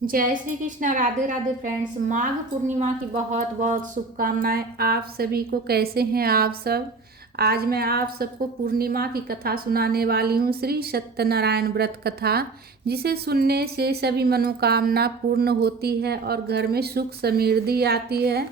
जय श्री कृष्णा। राधे राधे फ्रेंड्स। माघ पूर्णिमा की बहुत बहुत शुभकामनाएं आप सभी को। कैसे हैं आप सब। आज मैं आप सबको पूर्णिमा की कथा सुनाने वाली हूँ, श्री सत्यनारायण व्रत कथा, जिसे सुनने से सभी मनोकामना पूर्ण होती है और घर में सुख समृद्धि आती है।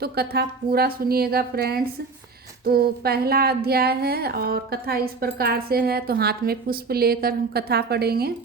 तो कथा पूरा सुनिएगा फ्रेंड्स। तो पहला अध्याय है और कथा इस प्रकार से है। तो हाथ में पुष्प लेकर हम कथा पढ़ेंगे।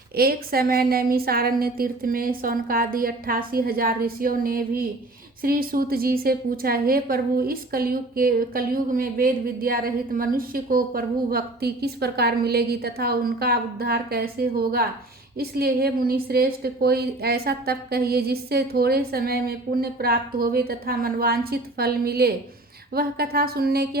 एक समय नैमिषारण्य तीर्थ में शौनकादि 88,000 ऋषियों ने भी श्री सूत जी से पूछा, हे प्रभु, इस कलयुग में वेद विद्या रहित मनुष्य को प्रभु भक्ति किस प्रकार मिलेगी तथा उनका उद्धार कैसे होगा। इसलिए हे मुनि श्रेष्ठ, कोई ऐसा तप कहिए जिससे थोड़े समय में पुण्य प्राप्त होवे तथा मनवांछित फल मिले। वह कथा सुनने की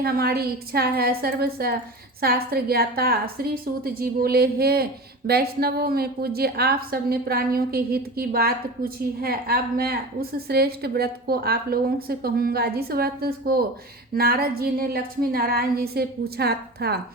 हमारी इच्छा है। सर्व शास्त्र ज्ञाता श्री सूत जी बोले, हे वैष्णवों में पूज्य, आप सबने प्राणियों के हित की बात पूछी है। अब मैं उस श्रेष्ठ व्रत को आप लोगों से कहूँगा जिस व्रत को नारद जी ने लक्ष्मी नारायण जी से पूछा था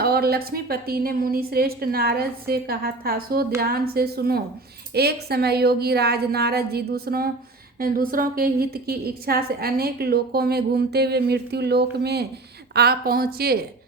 और लक्ष्मीपति ने मुनि श्रेष्ठ नारद से कहा था, सो ध्यान से सुनो। एक समय योगी राज नारद जी दूसरों के हित की इच्छा से अनेक लोकों में घूमते हुए मृत्यु लोक में आ पहुँचे।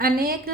अनेक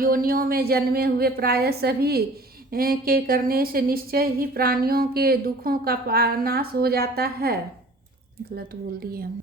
योनियों में जन्मे हुए प्राय सभी के करने से निश्चय ही प्राणियों के दुखों का नाश हो जाता है। गलत बोल दिए हम।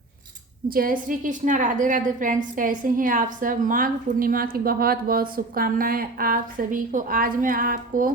जय श्री कृष्णा। राधे राधे फ्रेंड्स। कैसे हैं आप सब। माघ पूर्णिमा की बहुत बहुत शुभकामनाएं आप सभी को। आज मैं आपको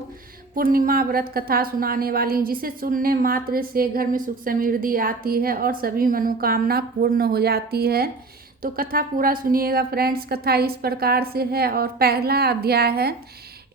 पूर्णिमा व्रत कथा सुनाने वाली हूँ, जिसे सुनने मात्र से घर में सुख समृद्धि आती है और सभी मनोकामना पूर्ण हो जाती है। तो कथा पूरा सुनिएगा फ्रेंड्स। कथा इस प्रकार से है और पहला अध्याय है।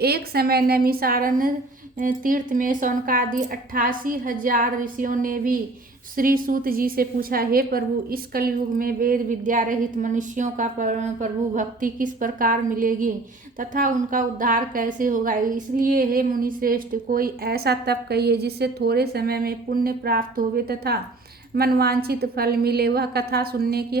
एक समय नैमिषारण्य तीर्थ में शौनकादि 88,000 ऋषियों ने भी श्री सूत जी से पूछा, हे प्रभु, इस कलयुग में वेद विद्या रहित मनुष्यों का प्रभु भक्ति किस प्रकार मिलेगी तथा उनका उद्धार कैसे होगा। इसलिए हे मुनि श्रेष्ठ, कोई ऐसा तप कहिए जिससे थोड़े समय में पुण्य प्राप्त होवे तथा मनवांछित फल मिले। वह कथा सुनने की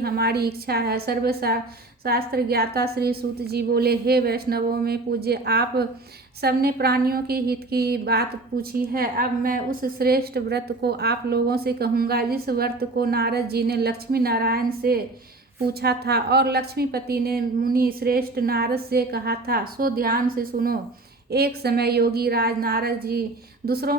हमारी इच्छा है। सर्व शास्त्र ज्ञाता श्री सूत जी बोले, हे वैष्णवों में पूज्य, आप सबने प्राणियों के हित की बात पूछी है। अब मैं उस श्रेष्ठ व्रत को आप लोगों से कहूँगा जिस व्रत को नारद जी ने लक्ष्मी नारायण से पूछा था और लक्ष्मीपति ने मुनि श्रेष्ठ नारद से कहा था, सो ध्यान से सुनो। एक समय योगी राज नारद जी दूसरों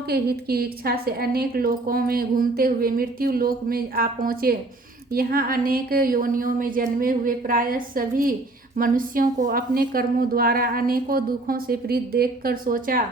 के हित की इच्छा से अनेक लोकों में घूमते हुए मृत्यु लोक में आ पहुँचे। यहाँ अनेक योनियों में जन्मे हुए प्राय सभी मनुष्यों को अपने कर्मों द्वारा अनेकों दुखों से पीड़ित देखकर सोचा,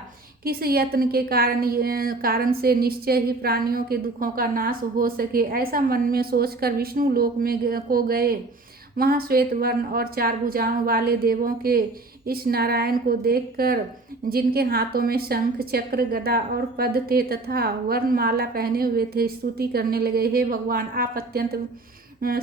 किस यत्न के कारण से निश्चय ही प्राणियों के दुखों का नाश हो सके। ऐसा मन में सोचकर विष्णु लोक में को गए। वहाँ श्वेत वर्ण और 4 भुजाओं वाले देवों के इस नारायण को देखकर, जिनके हाथों में शंख चक्र गदा और पद थे तथा वर्णमाला पहने हुए थे, स्तुति करने लगे, हे भगवान, आप अत्यंत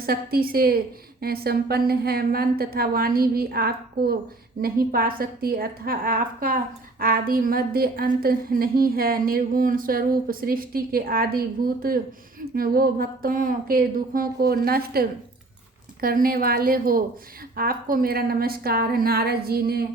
शक्ति से संपन्न है। मन तथा वाणी भी आपको नहीं पा सकती अतः आपका आदि मध्य अंत नहीं है। निर्गुण स्वरूप सृष्टि के आदि भूत वो भक्तों के दुखों को नष्ट करने वाले हो, आपको मेरा नमस्कार। नारद जी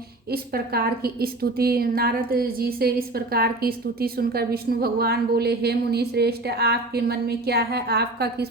से इस प्रकार की स्तुति सुनकर विष्णु भगवान बोले, हे मुनि श्रेष्ठ, आपके मन में क्या है। आपका किस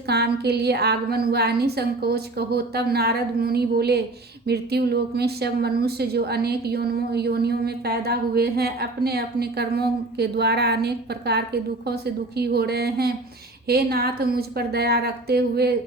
काम के लिए आगमन हुआ, निसंकोच कहो। तब नारद मुनि बोले, मृत्यु लोक में सब मनुष्य जो अनेक योनियों में पैदा हुए हैं, अपने अपने कर्मों के द्वारा अनेक प्रकार के दुखों से दुखी हो रहे हैं। हे नाथ, मुझ पर दया रखते हुए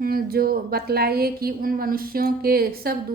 जो बतलाइए कि उन मनुष्यों के सब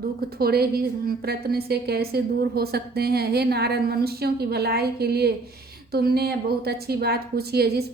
दुख थोड़े ही प्रयत्न से कैसे दूर हो सकते हैं। हे नारद, मनुष्यों की भलाई के लिए तुमने बहुत अच्छी बात पूछी है। जिस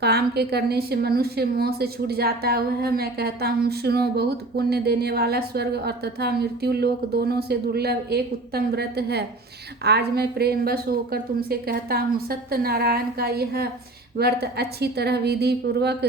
काम के करने से मनुष्य मोह से छूट जाता है, वह मैं कहता हूँ सुनो। बहुत पुण्य देने वाला स्वर्ग और तथा मृत्यु लोक दोनों से दुर्लभ एक उत्तम व्रत है। आज मैं प्रेमवश होकर तुमसे कहता हूँ, सत्यनारायण का यह व्रत अच्छी तरह विधि पूर्वक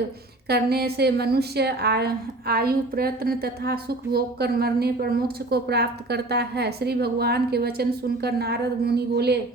करने से मनुष्य आयु प्रयत्न तथा सुख भोग कर मरने पर मोक्ष को प्राप्त करता है। श्री भगवान के वचन सुनकर नारद मुनि बोले,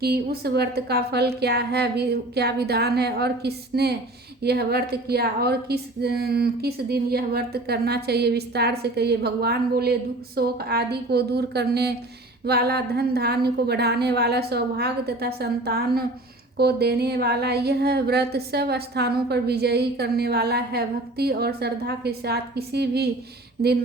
कि उस व्रत का फल क्या है, क्या विधान है और किसने यह व्रत किया और किस दिन यह व्रत करना चाहिए, विस्तार से कहिए। भगवान बोले, दुख शोक आदि को दूर करने वाला, धन धान्य को बढ़ाने वाला, सौभाग्य तथा संतान को देने वाला यह व्रत सब स्थानों पर विजयी करने वाला है। भक्ति और श्रद्धा के साथ किसी भी दिन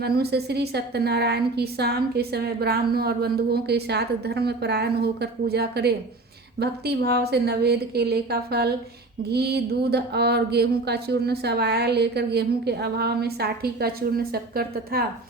मनुष्य श्री सत्यनारायण की शाम के समय ब्राह्मणों और बंधुओं के साथ धर्मपरायण होकर पूजा करे। भक्ति भाव से नवेद, केले का फल, घी, दूध और गेहूं का चूर्ण, सवाया लेकर गेहूं के अभाव में साठी का चूर्ण, शक्कर तथा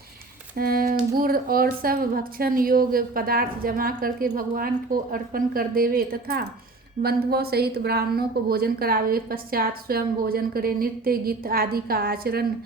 गुड़ और सब भक्षण योग्य पदार्थ जमा करके भगवान को अर्पण कर देवे तथा बंधुओं सहित ब्राह्मणों को भोजन करावे। पश्चात स्वयं भोजन करे, नृत्य गीत आदि का आचरण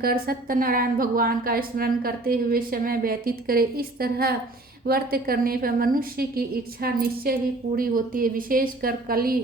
कर सत्यनारायण भगवान का स्मरण करते हुए समय व्यतीत करे। इस तरह व्रत करने पर मनुष्य की इच्छा निश्चय ही पूरी होती है। विशेषकर कली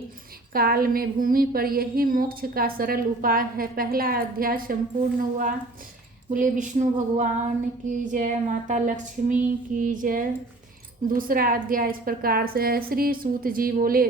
काल में भूमि पर यही मोक्ष का सरल उपाय है। पहला अध्याय संपूर्ण हुआ। बोले विष्णु भगवान की जय, माता लक्ष्मी की जय। दूसरा अध्याय इस प्रकार से है। श्री सूत जी बोले,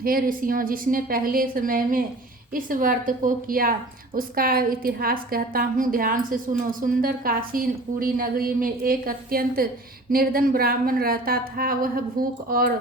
हे ऋषियों, जिसने पहले समय में इस व्रत को किया उसका इतिहास कहता हूँ, ध्यान से सुनो। सुंदर काशीपुरी नगरी में एक अत्यंत निर्धन ब्राह्मण रहता था। वह भूख और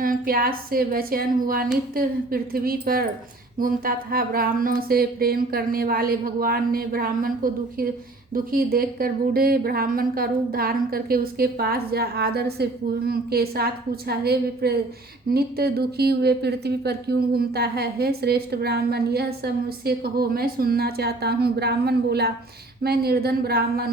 प्यास से बेचैन हुआ नित्य पृथ्वी पर घूमता था। ब्राह्मणों से प्रेम करने वाले भगवान ने ब्राह्मण को दुखी देखकर बूढ़े ब्राह्मण का रूप धारण करके उसके पास जा आदर से के साथ पूछा, हे विप्र, नित्य दुखी हुए पृथ्वी पर क्यों घूमता है? हे श्रेष्ठ ब्राह्मण, यह सब मुझसे कहो, मैं सुनना चाहता हूँ। ब्राह्मण बोला, मैं निर्धन ब्राह्मण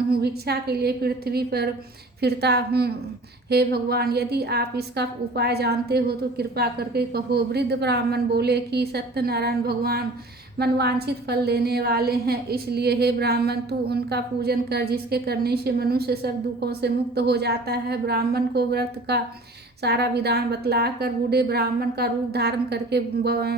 हूँ, भिक्षा के लिए पृथ्वी पर फिरता हूँ। हे भगवान, यदि आप इसका उपाय जानते हो तो कृपा करके कहो। वृद्ध ब्राह्मण बोले कि सत्यनारायण भगवान मनवांछित फल देने वाले हैं, इसलिए हे ब्राह्मण, तू उनका पूजन कर, जिसके करने से मनुष्य सब दुखों से मुक्त हो जाता है। ब्राह्मण को व्रत का सारा विधान बतलाकर बूढ़े ब्राह्मण का रूप धारण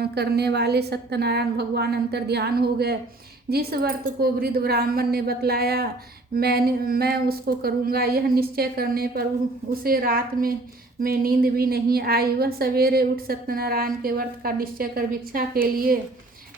करने वाले सत्यनारायण भगवान अंतर ध्यान हो गए। जिस व्रत को वृद्ध ब्राह्मण ने बतलाया मैं उसको करूँगा, यह निश्चय करने पर उसे रात में नींद भी नहीं आई। वह सवेरे उठ सत्यनारायण के व्रत का निश्चय कर भिक्षा के लिए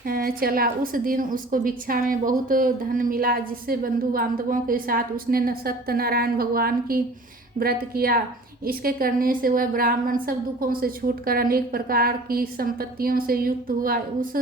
चला। उस दिन उसको भिक्षा में बहुत धन मिला, जिससे बंधु बांधवों के साथ उसने सत्यनारायण भगवान की व्रत किया। इसके करने से वह ब्राह्मण सब दुखों से छूटकर अनेक प्रकार की संपत्तियों से युक्त हुआ। उस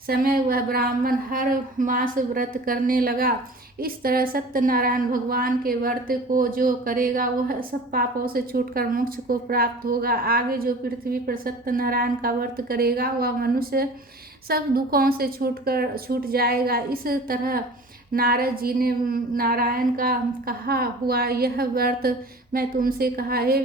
समय वह ब्राह्मण हर मास व्रत करने लगा। इस तरह सत्यनारायण भगवान के व्रत को जो करेगा वह सब पापों से छूटकर मोक्ष को प्राप्त होगा। आगे जो पृथ्वी पर सत्यनारायण का व्रत करेगा वह मनुष्य सब दुखों से छूट जाएगा। इस तरह नारद जी ने नारायण का कहा हुआ यह व्रत मैं तुमसे कहा। हे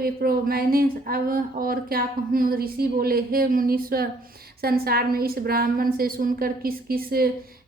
विप्रो, मैंने अब और क्या कहूँ? ऋषि बोले, हे मुनीश्वर, संसार में इस ब्राह्मण से सुनकर किस किस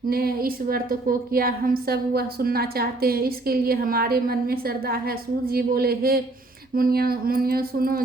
ने इस व्रत को किया, हम सब वह सुनना चाहते हैं। इसके लिए हमारे मन में श्रद्धा है। सूत जी बोले, हे मुनियों सुनो,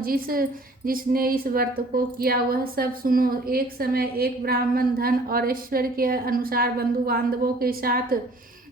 जिसने इस व्रत को किया वह सब सुनो। एक समय एक ब्राह्मण धन और ऐश्वर्य के अनुसार बंधु बांधवों के साथ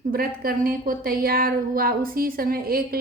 व्रत करने को तैयार हुआ। उसी समय एक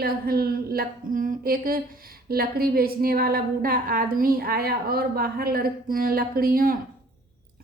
लकड़ी बेचने वाला बूढ़ा आदमी आया और बाहर लकड़ियों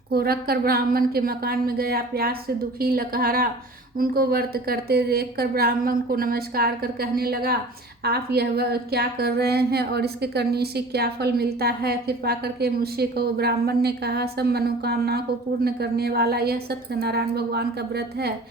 को रखकर ब्राह्मण के मकान में गया। प्यास से दुखी लकहरा उनको व्रत करते देखकर ब्राह्मण को नमस्कार कर कहने लगा, आप यह क्या कर रहे हैं और इसके करने से क्या फल मिलता है? कृपा करके मुझसे कहो। ब्राह्मण ने कहा, सब मनोकामना को पूर्ण करने वाला यह सत्यनारायण भगवान का व्रत है।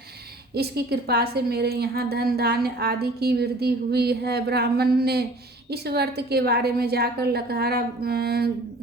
इसकी कृपा से मेरे यहाँ धन धान्य आदि की वृद्धि हुई है। ब्राह्मण ने इस व्रत के बारे में जाकर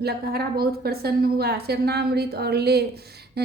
लकहरा बहुत प्रसन्न हुआ।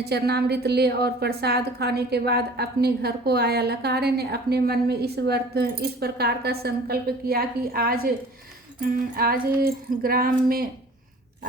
चरणामृत ले और प्रसाद खाने के बाद अपने घर को आया। लकहरे ने अपने मन में इस प्रकार का संकल्प किया कि आज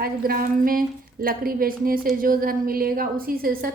ग्राम में लकड़ी बेचने से जो धन मिलेगा उसी से श्री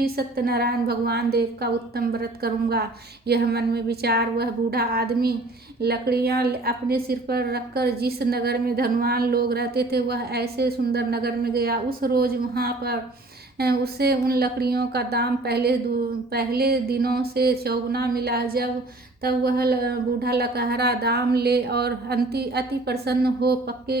सत्यनारायण भगवान देव का उत्तम व्रत करूँगा। यह मन में विचार वह बूढ़ा आदमी लकड़ियाँ अपने सिर पर रखकर जिस नगर में धनवान लोग रहते थे वह ऐसे सुंदर नगर में गया। उस रोज वहाँ पर उसे उन लकड़ियों का दाम पहले दिनों से चौगुना मिला। जब तब वह बूढ़ा लकहरा दाम ले और अति प्रसन्न हो पक्के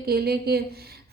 केले के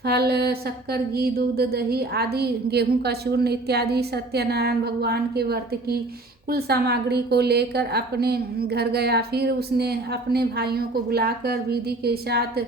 फल, शक्कर, घी, दूध, दही आदि, गेहूं का चूर्ण इत्यादि सत्यनारायण भगवान के व्रत की कुल सामग्री को लेकर अपने घर गया। फिर उसने अपने भाइयों को बुलाकर विधि के साथ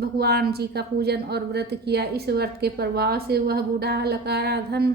भगवान जी का पूजन और व्रत किया। इस व्रत के प्रभाव से वह बूढ़ा लकारा धन,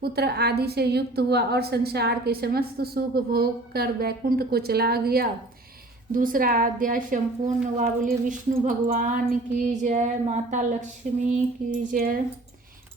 पुत्र आदि से युक्त हुआ और संसार के समस्त सुख भोग कर वैकुंठ को चला गया। दूसरा अध्याय संपूर्ण हुआ। बोले विष्णु भगवान की जय, माता लक्ष्मी की जय।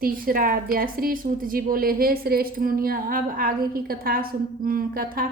तीसरा अध्याय। श्री सूत जी बोले, हे श्रेष्ठ मुनिया, अब आगे की कथा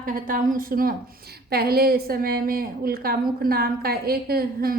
कहता हूँ, सुनो। पहले समय में उल्कामुख नाम का एक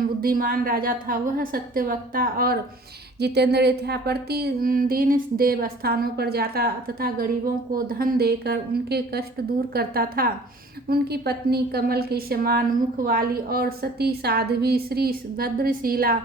बुद्धिमान राजा था। वह सत्यवक्ता और जितेंद्र था। प्रतिदिन देव स्थानों पर जाता तथा गरीबों को धन देकर उनके कष्ट दूर करता था। उनकी पत्नी कमल के समान मुख वाली और सती साध्वी श्री भद्रशिला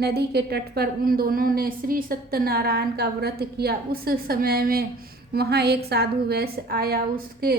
नदी के तट पर उन दोनों ने श्री सत्यनारायण का व्रत किया। उस समय में वहाँ एक साधु वैश्य आया। उसके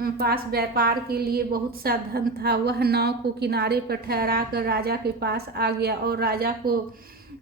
पास व्यापार के लिए बहुत सा धन था। वह नाव को किनारे पर ठहरा कर राजा के पास आ गया और राजा को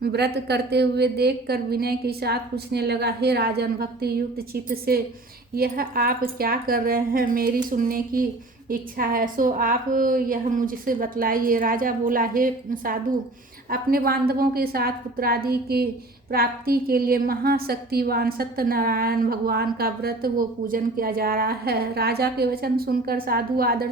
व्रत करते हुए देखकर विनय के साथ पूछने लगा, हे राजन, भक्ति युक्त चित्त से यह आप क्या कर रहे हैं? मेरी सुनने की इच्छा है, सो आप यह मुझसे बतलाइए। राजा बोला, हे साधु, अपने बांधवों के साथ पुत्रादि की प्राप्ति के लिए महाशक्तिवान सत्यनारायण भगवान का व्रत वो पूजन किया जा रहा है। राजा के वचन सुनकर साधु आदर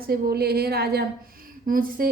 से बोले, हे राजन, मुझसे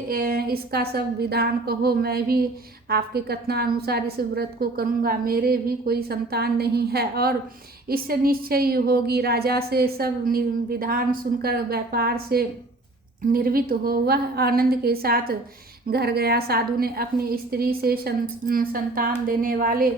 इसका सब विधान कहो, मैं भी आपके कथनानुसार इस व्रत को करूँगा। मेरे भी कोई संतान नहीं है और इससे निश्चय होगी। राजा से सब विधान सुनकर व्यापार से निर्वित हो वह आनंद के साथ घर गया। साधु ने अपनी स्त्री से संतान देने वाले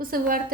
उस व्रत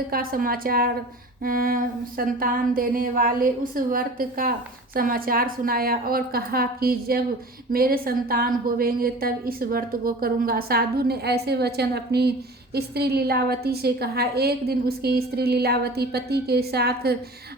का समाचार सुनाया और कहा कि जब मेरे संतान होवेंगे तब इस व्रत को करूँगा। साधु ने ऐसे वचन अपनी स्त्री लीलावती से कहा। एक दिन उसकी स्त्री लीलावती पति के साथ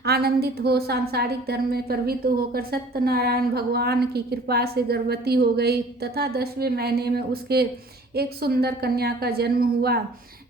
आनंदित हो सांसारिक धर्म में प्रवृत्त होकर सत्यनारायण भगवान की कृपा से गर्भवती हो गई तथा 10वें महीने में उसके एक सुंदर कन्या का जन्म हुआ।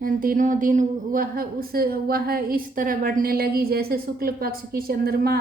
दिनों दिन वह इस तरह बढ़ने लगी जैसे शुक्ल पक्ष की चंद्रमा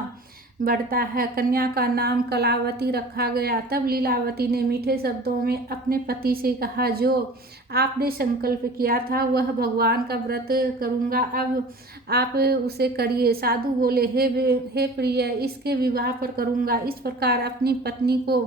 बढ़ता है। कन्या का नाम कलावती रखा गया। तब लीलावती ने मीठे शब्दों में अपने पति से कहा, जो आपने संकल्प किया था वह भगवान का व्रत करूँगा, अब आप उसे करिए। साधु बोले, हे प्रिय, इसके विवाह पर करूँगा। इस प्रकार अपनी पत्नी को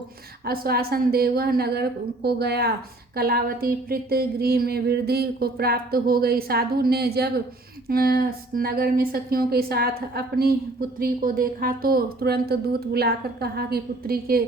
आश्वासन दे वह नगर को गया। कलावती प्रीतगृह में वृद्धि को प्राप्त हो गई। साधु ने जब नगर में सखियों के साथ अपनी पुत्री को देखा तो तुरंत दूत बुलाकर कहा कि पुत्री के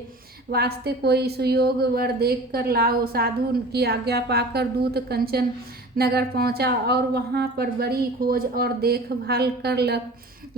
वास्ते कोई सुयोग वर देख कर लाओ। साधु की आज्ञा पाकर दूत कंचन नगर पहुंचा और वहां पर बड़ी खोज और देखभाल कर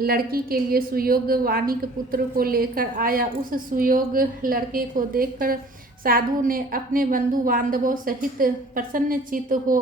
लड़की के लिए सुयोग्य वाणिक पुत्र को लेकर आया। उस सुयोग्य लड़के को देखकर साधु ने अपने बंधु बांधवों सहित प्रसन्न चित्त हो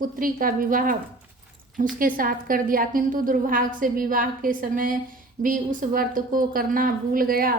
पुत्री का विवाह उसके साथ कर दिया। किंतु दुर्भाग्य से विवाह के समय भी उस व्रत को करना भूल गया।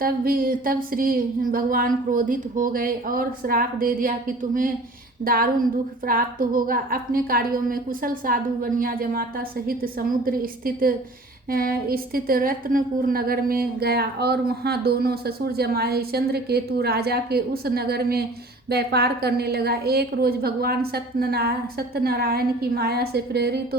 तब श्री भगवान क्रोधित हो गए और श्राप दे दिया कि तुम्हें दारुण दुख प्राप्त होगा। अपने कार्यों में कुशल साधु बनिया जमाता सहित समुद्र स्थित रत्नपुर नगर में गया और वहां दोनों ससुर जमाए चंद्रकेतु राजा के उस नगर में व्यापार करने लगा। एक रोज भगवान सत्यनारायण की माया से प्रेरित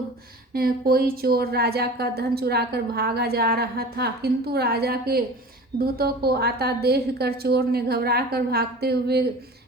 कोई चोर राजा का धन चुराकर भागा जा रहा था, किंतु राजा के दूतों को आता देख कर चोर ने घबराकर भागते हुए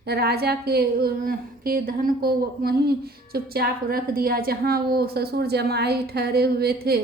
राजा के धन को वहीं चुपचाप रख दिया जहां वो ससुर जमाई ठहरे हुए थे।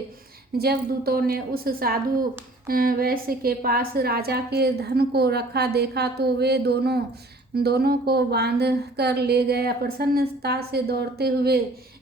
जब दूतों ने उस साधु वैश्य के पास राजा के धन को रखा देखा तो वे दोनों को बांध कर ले गया। प्रसन्नता से दौड़ते हुए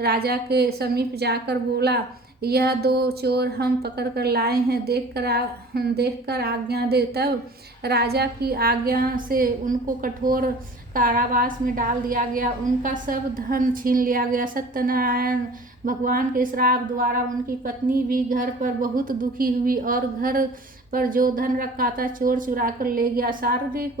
राजा के समीप जाकर बोला, यह दो चोर हम पकड़ कर लाए हैं, देखकर आज्ञा दे। तब राजा की आज्ञा से उनको कठोर कारावास में डाल दिया गया। उनका सब धन छीन लिया गया। सत्यनारायण भगवान के श्राप द्वारा उनकी पत्नी भी घर पर बहुत दुखी हुई और घर पर जो धन रखा था चोर चुरा कर ले गया। शारीरिक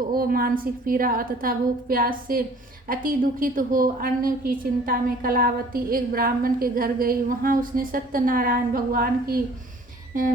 और मानसिक पीड़ा तथा भूख प्यास से अति दुखित हो अन्न की चिंता में कलावती एक ब्राह्मण के घर गई। वहां उसने सत्यनारायण भगवान की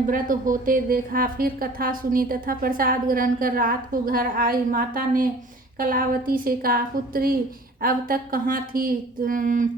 व्रत होते देखा। फिर कथा सुनी तथा प्रसाद ग्रहण कर रात को घर आई। माता ने कलावती से कहा, पुत्री अब तक कहाँ थी?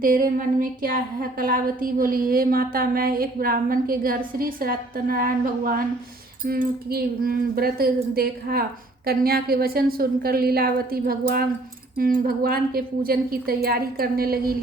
तेरे मन में क्या है? कलावती बोली, हे माता, मैं एक ब्राह्मण के घर श्री सत्यनारायण भगवान की व्रत देखा। कन्या के वचन सुनकर लीलावती भगवान के पूजन की तैयारी करने लगी।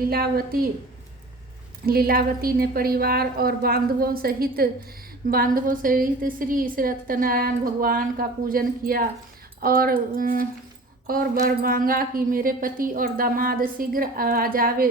लीलावती ने परिवार और बांधवों सहित श्री सत्यनारायण भगवान का पूजन किया और वर मांगा कि मेरे पति और दामाद शीघ्र आ जावे।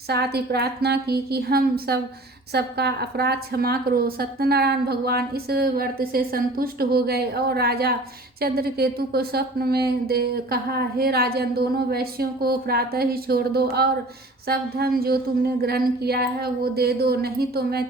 साथ ही प्रार्थना की कि हम सबका अपराध क्षमा करो। सत्यनारायण भगवान इस व्रत से संतुष्ट हो गए और राजा चंद्रकेतु को स्वप्न में कहा, हे राजन, दोनों वैश्यों को प्रातः ही छोड़ दो और सब धन जो तुमने ग्रहण किया है वो दे दो, नहीं तो मैं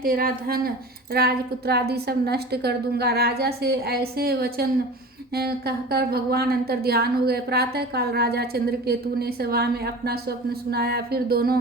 तेरा धन राजपुत्र आदि सब नष्ट कर दूंगा। राजा से ऐसे वचन कहकर भगवान अंतर ध्यान हो गए। प्रातः काल राजा चंद्रकेतु ने सभा में अपना स्वप्न सुनाया। फिर दोनों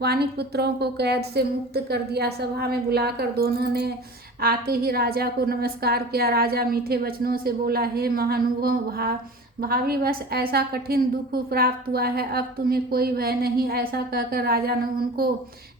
वानिक पुत्रों को कैद से मुक्त कर दिया। सभा में बुलाकर दोनों ने आते ही राजा को नमस्कार किया। राजा मीठे वचनों से बोला, हे महानुभाव, भावी बस ऐसा कठिन दुख प्राप्त हुआ है, अब तुम्हें कोई भय नहीं। ऐसा कहकर राजा ने उनको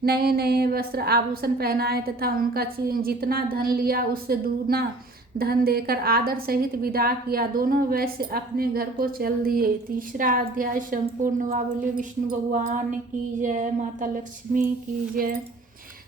नए नए वस्त्र आभूषण पहनाए तथा उनका जितना धन लिया उससे दूना धन देकर आदर सहित विदा किया। दोनों वैश्य अपने घर को चल दिए। तीसरा अध्याय संपूर्ण हुआ। बोले विष्णु भगवान की जय, माता लक्ष्मी की जय।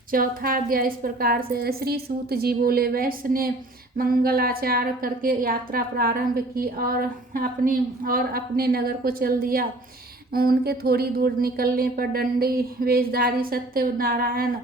चौथा अध्याय इस प्रकार से। श्री सूत जी बोले, वैश्य ने मंगलाचार करके यात्रा प्रारंभ की और अपने नगर को चल दिया। उनके थोड़ी दूर निकलने पर दंडी वेशधारी सत्यनारायण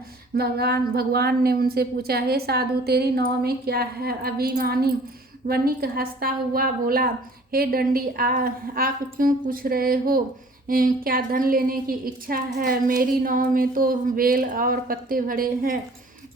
भगवान ने उनसे पूछा, हे साधु, तेरी नाव में क्या है? अभिमानी वणिक हंसता हुआ बोला, हे दंडी, आप क्यों पूछ रहे हो? क्या धन लेने की इच्छा है? मेरी नाव में तो बेल और पत्ते भरे हैं।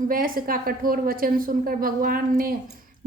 वैश्य का कठोर वचन सुनकर भगवान ने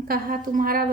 कहा, तुम्हारा कहा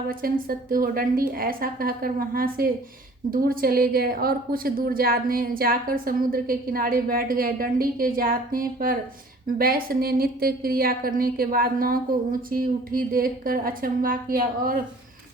वचन सत्य हो। दंडी ऐसा कहकर वहां से दूर चले गए और कुछ दूर जाकर समुद्र के किनारे बैठ गए। दंडी के जाने पर वैश्य ने नित्य क्रिया करने के बाद नाव को ऊंची उठी देखकर अचंभा किया और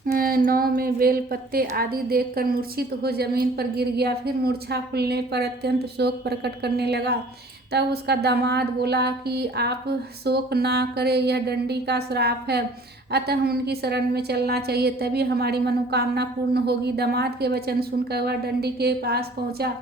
नाव में बेल पत्ते आदि देखकर मूर्छित हो जमीन पर गिर गया। फिर मूर्छा खुलने पर अत्यंत शोक प्रकट करने लगा। तब उसका दामाद बोला कि आप शोक ना करें, यह दंडी का श्राप है, अतः उनकी शरण में चलना चाहिए, तभी हमारी मनोकामना पूर्ण होगी। दामाद के वचन सुनकर वह दंडी के पास पहुंचा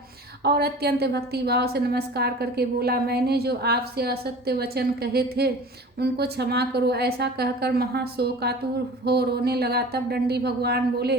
और अत्यंत भक्तिभाव से नमस्कार करके बोला, मैंने जो आपसे असत्य वचन कहे थे उनको क्षमा करो। ऐसा कहकर महाशोकातुर हो रोने लगा। तब दंडी भगवान बोले,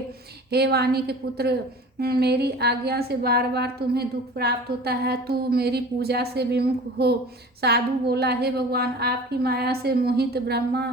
हे वाणी के पुत्र, मेरी आज्ञा से बार बार तुम्हें दुख प्राप्त होता है, तू मेरी पूजा से विमुख हो। साधु बोला, हे भगवान, आपकी माया से मोहित ब्रह्मा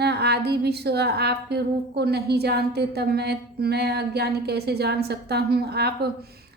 आदि भी आपके रूप को नहीं जानते, तब मैं अज्ञानी कैसे जान सकता हूँ? आप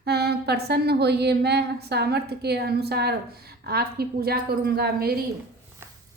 प्रसन्न होइए, मैं सामर्थ्य के अनुसार आपकी पूजा करूँगा। मेरी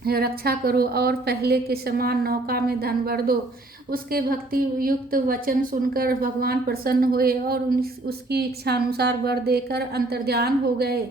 रक्षा करो और पहले के समान नौका में धन भर दो। उसके भक्ति युक्त वचन सुनकर भगवान प्रसन्न हुए और उसकी इच्छा अनुसार वर देकर अंतर्ध्यान हो गए।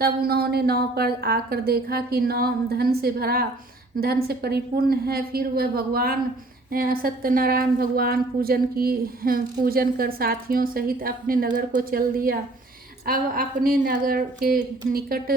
तब उन्होंने नाव पर आकर देखा कि नाव धन से परिपूर्ण है। फिर वह भगवान सत्यनारायण भगवान पूजन कर साथियों सहित अपने नगर को चल दिया। अब अपने नगर के निकट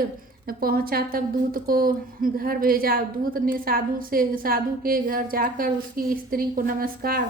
पहुंचा, तब दूत को घर भेजा। दूत ने साधु के घर जाकर उसकी स्त्री को नमस्कार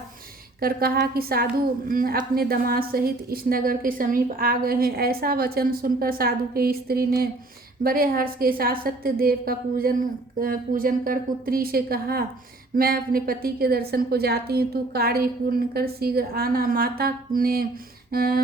कर कहा कि साधु अपने दामाद सहित इस नगर के समीप आ गए हैं। ऐसा वचन सुनकर साधु की स्त्री ने बड़े हर्ष के साथ सत्यदेव का पूजन कर पुत्री से कहा, मैं अपने पति के दर्शन को जाती हूँ, तू कार्य पूर्ण कर शीघ्र आना।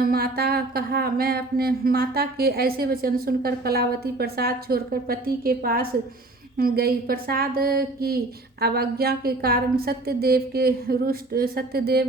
माता कहा। मैं अपने माता के ऐसे वचन सुनकर कलावती प्रसाद छोड़कर पति के पास गई। प्रसाद की अवज्ञा के कारण सत्यदेव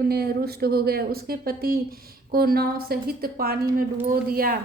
ने रुष्ट हो गए। उसके पति को नाव सहित पानी में डुबो दिया।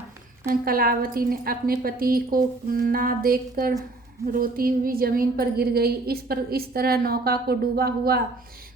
कलावती ने अपने पति को ना देखकर रोती हुई जमीन पर गिर गई। इस तरह नौका को डूबा हुआ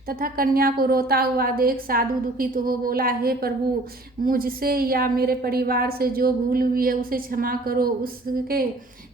तथा कन्या को रोता हुआ देख साधु दुखित हो बोला, हे प्रभु, मुझसे या मेरे परिवार से जो भूल हुई है उसे क्षमा करो। उसके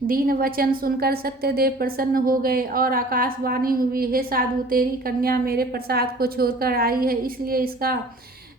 दीन वचन सुनकर सत्यदेव प्रसन्न हो गए और आकाशवाणी हुई, हे साधु, तेरी कन्या मेरे प्रसाद को छोड़कर आई है, इसलिए इसका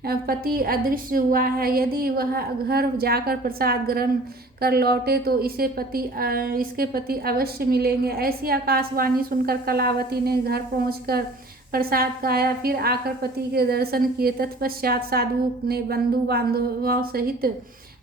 पति अदृश्य हुआ है। यदि वह घर जाकर प्रसाद ग्रहण कर लौटे तो इसके पति अवश्य मिलेंगे। ऐसी आकाशवाणी सुनकर कलावती ने घर पहुंचकर प्रसाद खाया, फिर आकर पति के दर्शन किए। तत्पश्चात साधु ने बंधु बांधवों सहित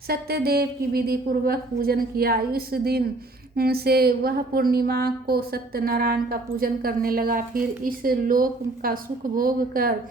सत्यदेव की विधि पूर्वक पूजन किया। इस दिन से वह पूर्णिमा को सत्यनारायण का पूजन करने लगा। फिर इस लोक का सुख भोग कर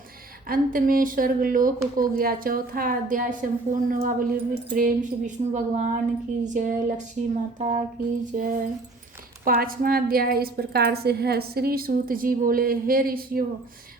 अंत में स्वर्ग लोक को गया। चौथा अध्याय संपूर्ण हुआ। बोलिए प्रेम से विष्णु भगवान की जय, लक्ष्मी माता की जय। पांचवा अध्याय इस प्रकार से है। श्री सूत जी बोले, हे ऋषियों,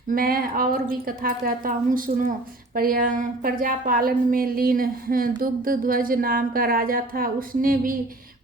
मैं और भी कथा कहता हूँ, सुनो। प्रजा पालन में लीन दुग्ध ध्वज नाम का राजा था। उसने भी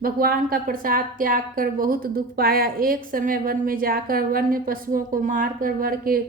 भगवान का प्रसाद त्याग कर बहुत दुख पाया। एक समय वन में जाकर वन्य पशुओं को मारकर वर के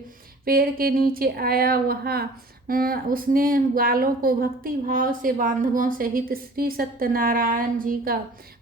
पेड़ के नीचे आया। वहाँ उसने ग्वालों को भक्ति भाव से बांधवों सहित श्री सत्यनारायण जी का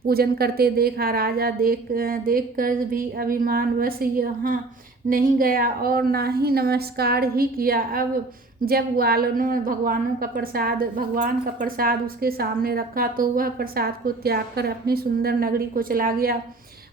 पूजन करते देखा। राजा देख कर भी अभिमानवश यहाँ नहीं गया और ना ही नमस्कार ही किया। अब जब ग्वालों ने भगवान का प्रसाद उसके सामने रखा तो वह प्रसाद को त्याग कर अपनी सुंदर नगरी को चला गया।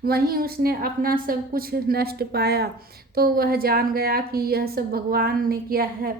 वहीं उसने अपना सब कुछ नष्ट पाया तो वह जान गया कि यह सब भगवान ने किया है।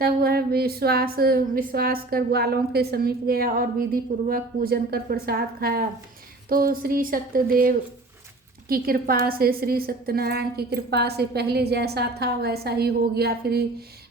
तब वह विश्वास कर ग्वालों के समीप गया और विधि पूर्वक पूजन कर प्रसाद खाया। तो श्री सत्यदेव की कृपा से, श्री सत्यनारायण की कृपा से पहले जैसा था वैसा ही हो गया।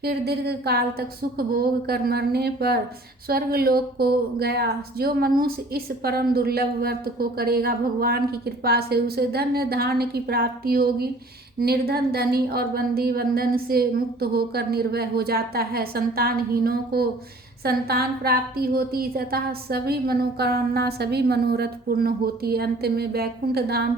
फिर दीर्घ काल तक सुख भोग कर मरने पर स्वर्ग लोक को गया। जो मनुष्य इस परम दुर्लभ व्रत को करेगा, भगवान की कृपा से उसे धन्य धान्य की प्राप्ति होगी। निर्धन धनी और बंदी बंधन से मुक्त होकर निर्भय हो जाता है। संतानहीनों को संतान प्राप्ति होती तथा सभी मनोकामना, सभी मनोरथ पूर्ण होती। अंत में वैकुंठ धाम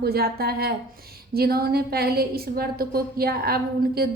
को जाता है। जिन्होंने पहले इस व्रत को किया, अब उनके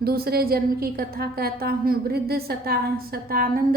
दूसरे जन्म की कथा कहता हूँ। वृद्ध शतानंद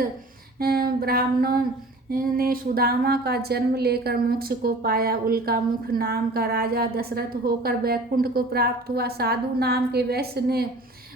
ब्राह्मणों ने सुदामा का जन्म लेकर मोक्ष को पाया। उल्का मुख नाम का राजा दशरथ होकर वैकुंठ को प्राप्त हुआ। साधु नाम के वैश्य ने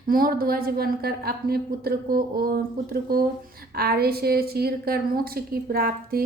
मोर ध्वज बनकर अपने पुत्र को आरे से चीर कर मोक्ष की प्राप्ति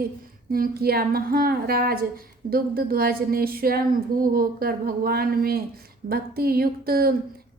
किया। महाराज दुग्ध ध्वज ने स्वयं भू होकर भगवान में भक्ति युक्त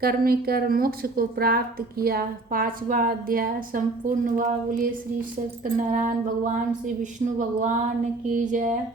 कर्म कर मोक्ष को प्राप्त किया। पांचवा अध्याय संपूर्ण हुआ। बोलिए श्री सत्यनारायण भगवान श्री विष्णु भगवान की जय,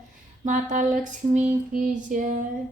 माता लक्ष्मी की जय।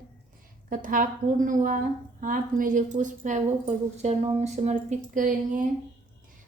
कथा पूर्ण हुआ। हाथ में जो पुष्प है वो प्रभु चरणों में समर्पित करेंगे।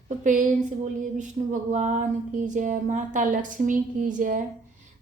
तो प्रेम से बोलिए विष्णु भगवान की जय, माता लक्ष्मी की जय।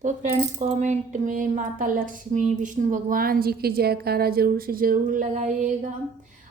तो फ्रेंड्स कमेंट में माता लक्ष्मी विष्णु भगवान जी की जयकारा जरूर से ज़रूर लगाइएगा।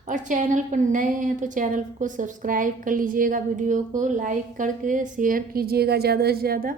और चैनल पर नए हैं तो चैनल को सब्सक्राइब कर लीजिएगा, वीडियो को लाइक करके शेयर कीजिएगा ज़्यादा से ज़्यादा।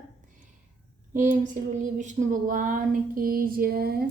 प्रेम से बोलिए विष्णु भगवान की जय।